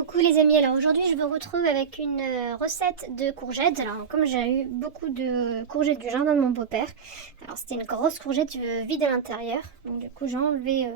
Coucou les amis, alors aujourd'hui je vous retrouve avec une recette de courgettes. Alors comme j'ai eu beaucoup de courgettes du jardin de mon beau-père, alors c'était une grosse courgette vide à l'intérieur, donc du coup j'ai enlevé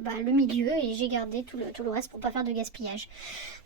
le milieu et j'ai gardé tout le reste pour pas faire de gaspillage.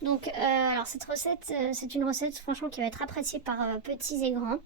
Donc alors cette recette, c'est une recette franchement qui va être appréciée par petits et grands.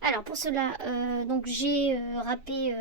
Alors pour cela, donc j'ai râpé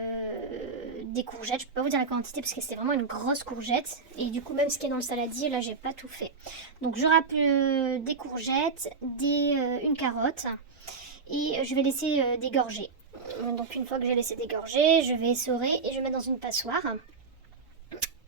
des courgettes. Je peux pas vous dire la quantité parce que c'était vraiment une grosse courgette. Et du coup même ce qui est dans le saladier, là j'ai pas tout fait. Donc je râpe des courgettes, une carotte et je vais laisser dégorger. Donc une fois que j'ai laissé dégorger, je vais essorer et je vais mettre dans une passoire.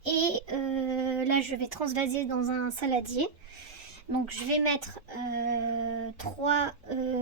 Et là je vais transvaser dans un saladier. Donc je vais mettre 3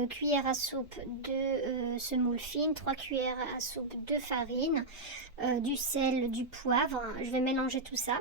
cuillères à soupe de semoule fine, 3 cuillères à soupe de farine, du sel, du poivre. Je vais mélanger tout ça.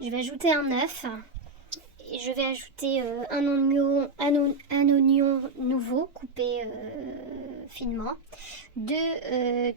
Je vais ajouter un œuf et je vais ajouter un oignon nouveau coupé finement, 2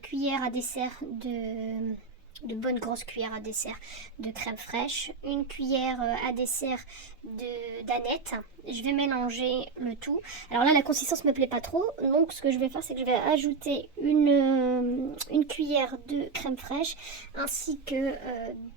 cuillères à dessert de bonnes grosses cuillères à dessert de crème fraîche, une cuillère à dessert d'aneth. Je vais mélanger le tout. Alors là la consistance me plaît pas trop, donc ce que je vais faire c'est que je vais ajouter une cuillère de crème fraîche ainsi que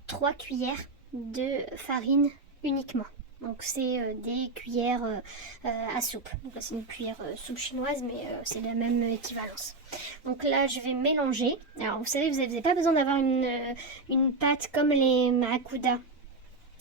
3 cuillères de farine uniquement. Donc c'est des cuillères à soupe. Donc là c'est une cuillère soupe chinoise mais c'est la même équivalence. Donc là je vais mélanger. Alors vous savez vous n'avez pas besoin d'avoir une pâte comme les Mahakuda.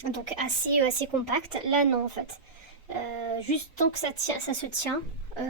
Donc assez compacte. Là non en fait. Juste tant que ça se tient,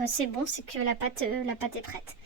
c'est bon, c'est que la pâte est prête.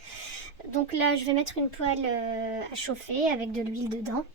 Donc là je vais mettre une poêle à chauffer avec de l'huile dedans.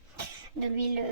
De l'huile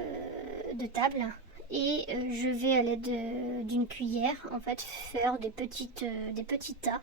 de table. Et je vais à l'aide d'une cuillère en fait faire des petits tas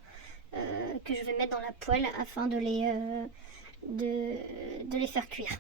que je vais mettre dans la poêle afin de les faire cuire.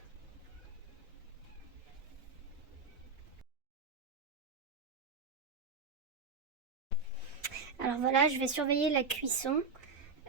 Alors voilà, je vais surveiller la cuisson.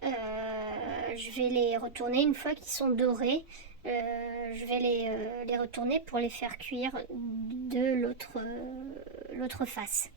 Je vais les retourner une fois qu'ils sont dorés. Je vais les retourner pour les faire cuire de l'autre face.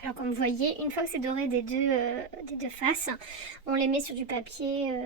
Alors comme vous voyez, une fois que c'est doré des deux faces, on les met sur du papier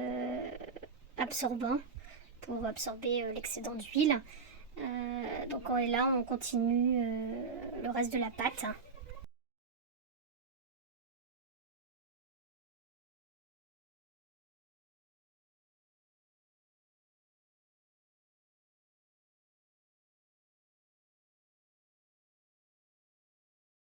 absorbant pour absorber l'excédent d'huile. Donc on est là, on continue le reste de la pâte.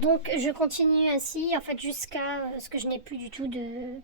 Donc je continue ainsi en fait jusqu'à ce que je n'ai plus du tout de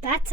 pâte.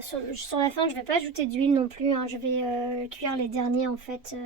Sur la fin je ne vais pas ajouter d'huile non plus, hein. Je vais cuire les derniers en fait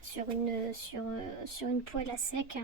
sur une poêle à sec.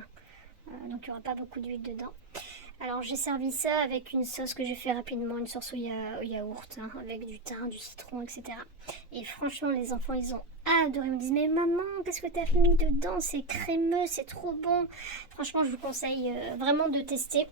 Donc il n'y aura pas beaucoup d'huile dedans. Alors j'ai servi ça avec une sauce que j'ai fait rapidement, une sauce au yaourt, hein, avec du thym, du citron, etc. Et franchement les enfants ils ont adoré, ils me disent mais maman qu'est-ce que tu as mis dedans, c'est crémeux, c'est trop bon. Franchement je vous conseille vraiment de tester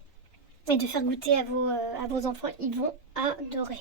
et de faire goûter à vos enfants, ils vont adorer.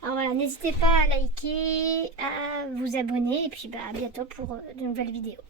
Alors voilà, n'hésitez pas à liker, à vous abonner et puis à bientôt pour de nouvelles vidéos.